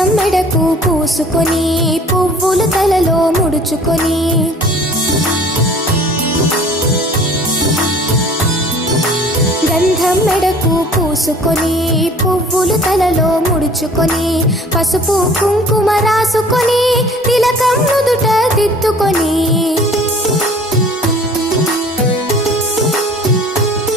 గంధం మెడకు పూసుకొని పువ్వులు తలలో ముడుచుకొని గంధం మెడకు పూసుకొని పువ్వులు తలలో ముడుచుకొని పసుపు కుంకుమ రాసుకొని తిలకం నుదుట దిద్దుకొని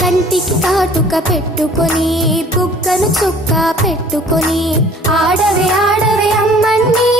కంటికి కాటుక పెట్టుకొని బుగ్గను చుక్క పెట్టుకొని ఆడవే ఆడవే అమ్మన్ని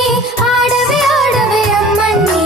ఆడవే ఆడవే అమ్మన్ని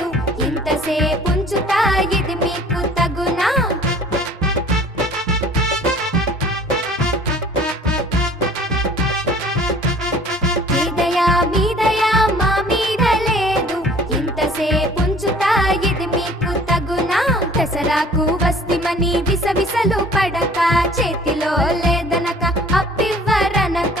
దసరాకు వస్తిమని విసవిసలు పడక చేతిలో లేదనక అప్పివ్వరనక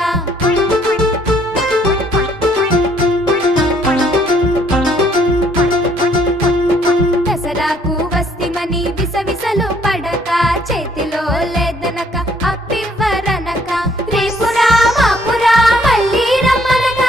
దసరాకు వస్తిమని విసవిసలు పడక చేతిలో లేదనక అప్పివ్వరనక రేపురా మాపురా మళ్ళీ రమ్మనక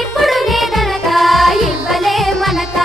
ఇప్పుడు లేదనక ఇవ్వలే మనక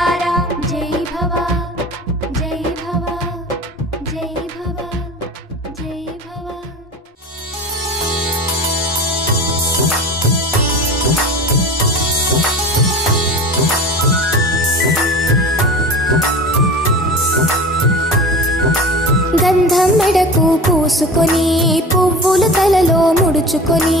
గంధం మెడకు పూసుకొని పువ్వులు తలలో ముడుచుకొని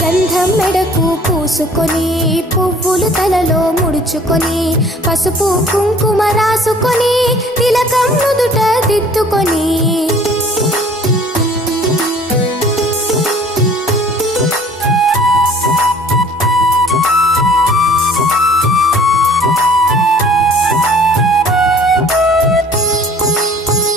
గంధం మెడకు పూసుకొని పువ్వులు తలలో ముడుచుకొని పసుపు కుంకుమ రాసుకొని తిలకం నుదుట దిద్దుకొని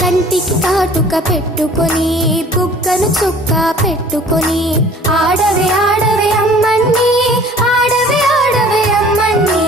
కంటికి కాటుక పెట్టుకొని బుగ్గను చుక్క పెట్టుకొని ఆడవే ఆడవే అమ్మన్ని ఆడవే ఆడవే అమ్మన్ని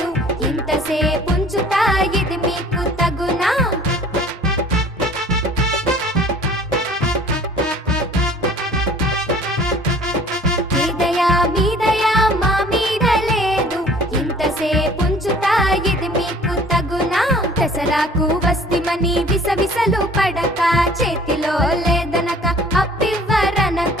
దసరాకు వస్తిమని విసవిసలు పడక చేతిలో లేదనక అప్పివ్వరనక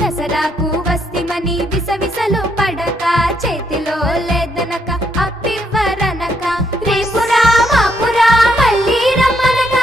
దసరాకు వస్తిమని విసవిసలు పడక చేతిలో లేదనక అప్పివ్వరనక రేపురా మాపురా మళ్ళీ రమ్మనక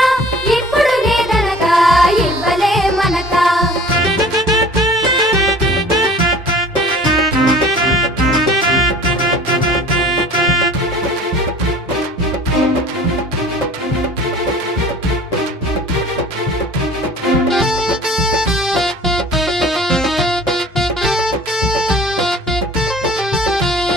ఇప్పుడు లేదనక ఇవ్వలే మనక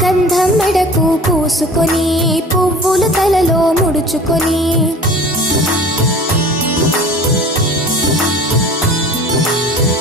గంధం మెడకు పూసుకొని పువ్వులు తలలో ముడుచుకొని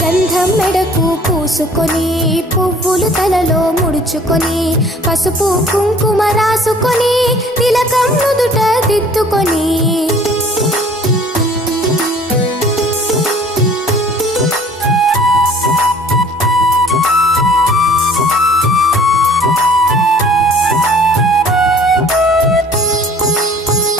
గంధం మెడకు పూసుకొని పువ్వులు తలలో ముడుచుకొని పసుపు కుంకుమ రాసుకొని తిలకం నుదుట దిద్దుకొని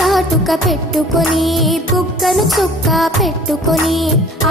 కాటుక పెట్టుకొని బుగ్గను చుక్క పెట్టుకొని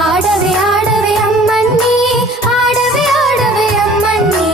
ఆడవే ఆడవే అమ్మన్ని ఆడవే ఆడవే అమ్మన్ని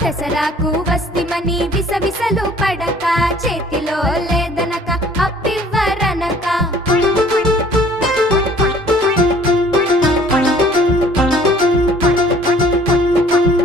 దసరాకు వస్తిమని విసవిసలు పడక చేతిలో లేదనక అప్పివ్వరనక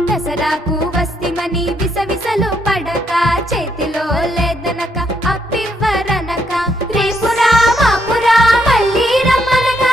దసరాకు వస్తిమని విసవిసలు పడక చేతిలో లేదనక అప్పివ్వరనక రేపురా మాపురా మళ్ళీ రమ్మనక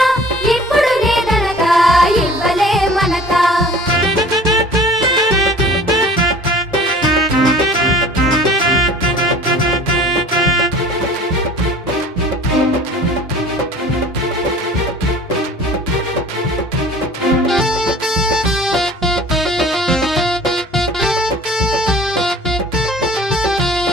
ఇప్పుడు లేదనక ఇవ్వలే మనక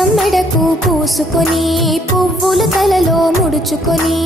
గంధం మెడకు పూసుకొని పువ్వులు తలలో ముడుచుకొని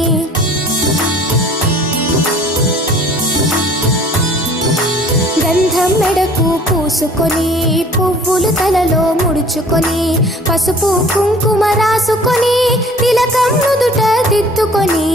గంధం మెడకు పూసుకొని పువ్వులు తలలో ముడుచుకొని పసుపు కుంకుమ రాసుకొని తిలకం నుదుట దిద్దుకొని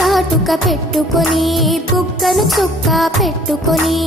కాటుక పెట్టుకొని బుగ్గను చుక్క పెట్టుకొని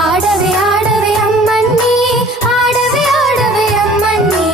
ఆడవే ఆడవే అమ్మన్ని ఆడవే ఆడవే అమ్మన్ని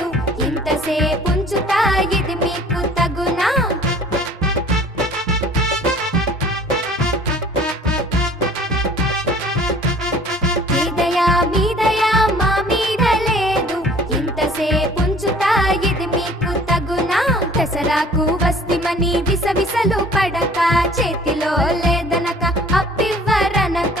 దసరాకు వస్తిమని విసవిసలు పడక చేతిలో లేదనక అప్పివ్వరనక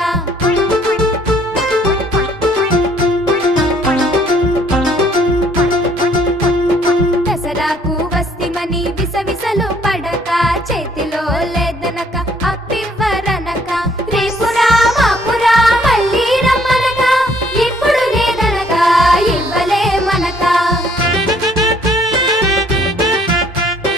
దసరాకు వస్తిమని విసవిసలు పడక చేతిలో లేదనక అప్పివ్వరనక రేపురా మాపురా మళ్ళీ రమ్మనక ఇప్పుడు లేదనక ఇవ్వలే మనక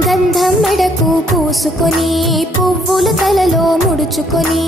గంధం మెడకు పూసుకొని పువ్వులు తలలో ముడుచుకొని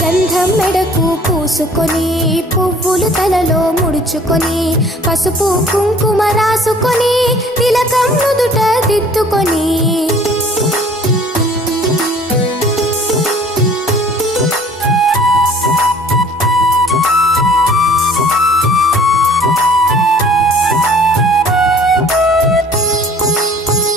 గంధం మెడకు పూసుకొని పువ్వులు తలలో ముడుచుకొని పసుపు కుంకుమ రాసుకొని తిలకం నుదుట దిద్దుకొని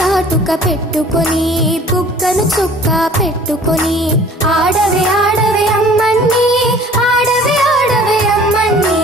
కాటుక పెట్టుకొని బుగ్గను చుక్క పెట్టుకొని ఆడవే ఆడవే అమ్మన్ని ఆడవే ఆడవే అమ్మన్ని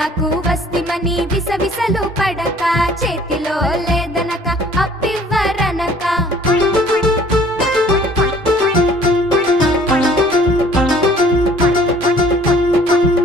దసరాకు వస్తిమని విసవిసలు పడక చేతిలో లేదనక అప్పివ్వరనక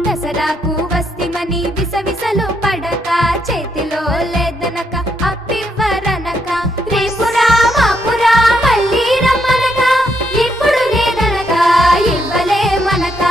దసరాకు వస్తిమని విసవిసలు పడక చేతిలో లేదనక అప్పివ్వరనక రేపురా మాపురా మళ్ళీ రమ్మనక ఇప్పుడు లేదనక ఇవ్వలే మనక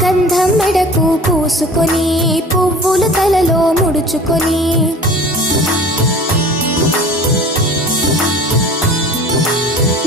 గంధం మెడకు పూసుకొని పువ్వులు తలలో ముడుచుకొని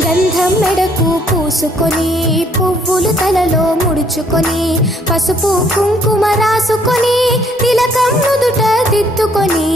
గంధం మెడకు పూసుకొని పువ్వులు తలలో ముడుచుకొని పసుపు కుంకుమ రాసుకొని తిలకం నుదుట దిద్దుకొని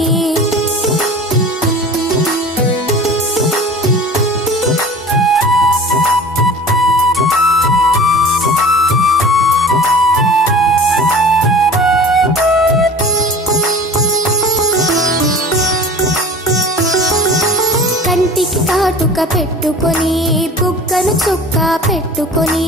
కాటుక పెట్టుకొని బుగ్గను చుక్క పెట్టుకొని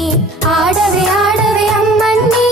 ఆడవే ఆడవే అమ్మన్ని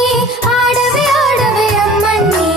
ఆడవే ఆడవే అమ్మన్ని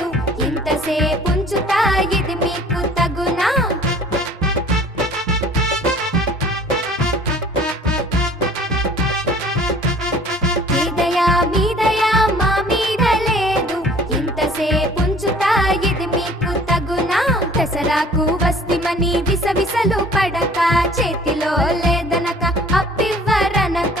దసరాకు వస్తిమని విసవిసలు పడక చేతిలో లేదనక అప్పివ్వరనక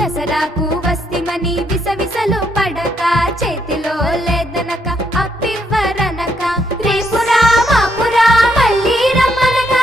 దసరాకు వస్తిమని విసవిసలు పడక చేతిలో లేదనక అప్పివ్వరనక రేపురా మాపురా మళ్ళీ రమ్మనక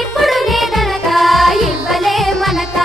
ఇప్పుడు లేదనక ఇవ్వలే మనక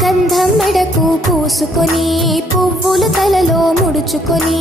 గంధం మెడకు పూసుకొని పువ్వులు తలలో ముడుచుకొని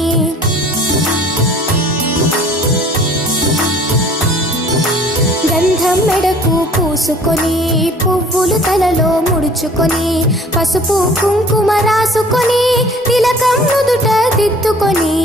గంధం మెడకు పూసుకొని పువ్వులు తలలో ముడుచుకొని పసుపు కుంకుమ రాసుకొని తిలకం నుదుట దిద్దుకొని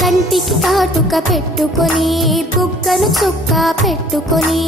కంటికి కాటుక పెట్టుకొని బుగ్గను చుక్క పెట్టుకొని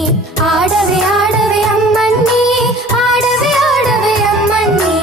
ఆడవే ఆడవే అమ్మన్ని ఆడవే ఆడవే అమ్మన్ని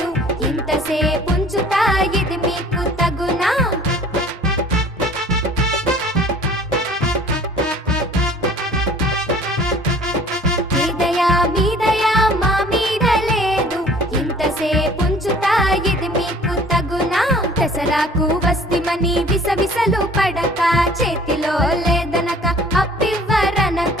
దసరాకు వస్తిమని విసవిసలు పడక చేతిలో లేదనక అప్పివ్వరనక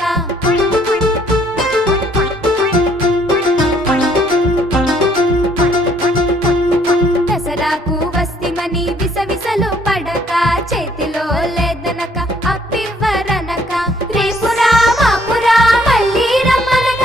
దసరాకు వస్తిమని విసవిసలు పడక చేతిలో లేదనక అప్పివ్వరనక రేపురా మాపురా మళ్ళీ రమ్మనక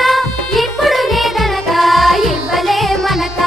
ఇప్పుడు లేదనక ఇవ్వలే మనక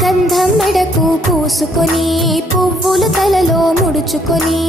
గంధం మెడకు పూసుకొని పువ్వులు తలలో ముడుచుకొని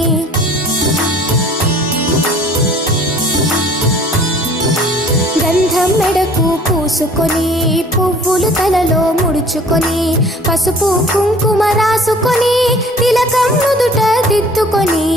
గంధం మెడకు పూసుకొని పువ్వులు తలలో ముడుచుకొని పసుపు కుంకుమ రాసుకొని తిలకం నుదుట దిద్దుకొని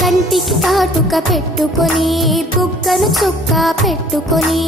కంటికి కాటుక పెట్టుకొని బుగ్గను చుక్క పెట్టుకొని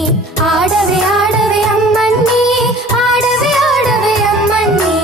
ఆడవే ఆడవే అమ్మన్ని ఆడవే ఆడవే అమ్మన్ని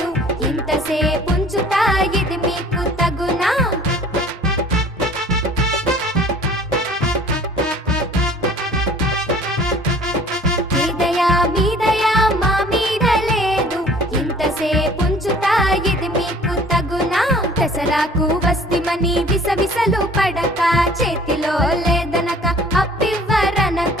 దసరాకు వస్తిమని విసవిసలు పడక చేతిలో లేదనక అప్పివ్వరనక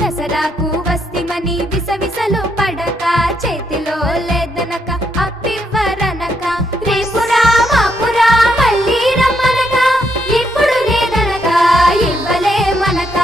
దసరాకు వస్తిమని విసవిసలు పడక చేతిలో లేదనక అప్పివ్వరనక రేపురా మాపురా మళ్ళీ రమ్మనక ఇప్పుడు లేదనక ఇవ్వలే మనక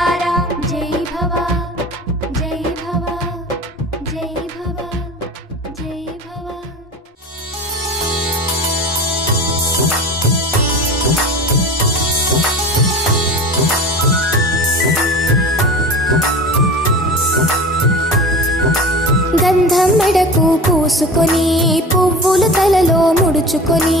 గంధం మెడకు పూసుకొని పువ్వులు తలలో ముడుచుకొని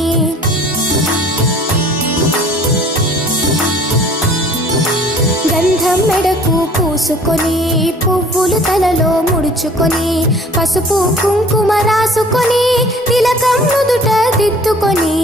గంధం మెడకు పూసుకొని పువ్వులు తలలో ముడుచుకొని పసుపు కుంకుమ రాసుకొని తిలకం నుదుట దిద్దుకొని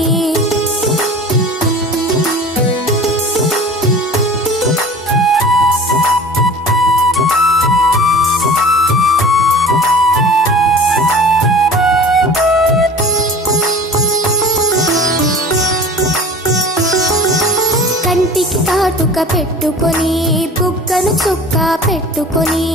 కాటుక పెట్టుకొని బుగ్గను చుక్క పెట్టుకొని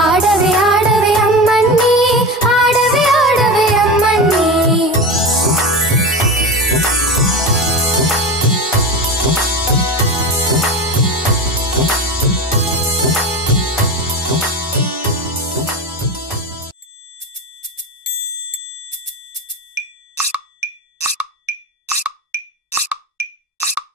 ఆడవే ఆడవే అమ్మన్ని ఆడవే ఆడవే అమ్మన్ని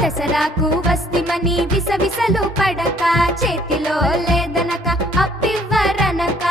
దసరాకు వస్తిమని విసవిసలు పడక చేతిలో లేదనక అప్పివ్వరనక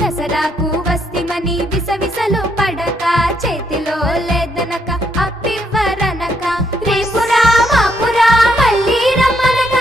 దసరాకు వస్తిమని విసవిసలు పడక చేతిలో లేదనక అప్పివ్వరనక రేపురా మాపురా మళ్ళీ రమ్మనక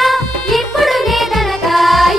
ఇప్పుడు లేదనక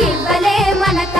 ఇవ్వలే మనక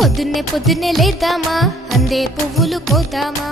పొద్దున్నే పొద్దున్నే లేద్దామా అందే పువ్వులు కోద్దామా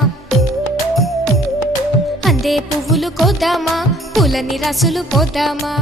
మల్లె పువ్వులు కోద్దామా, పూలని రసులు పోద్దామా.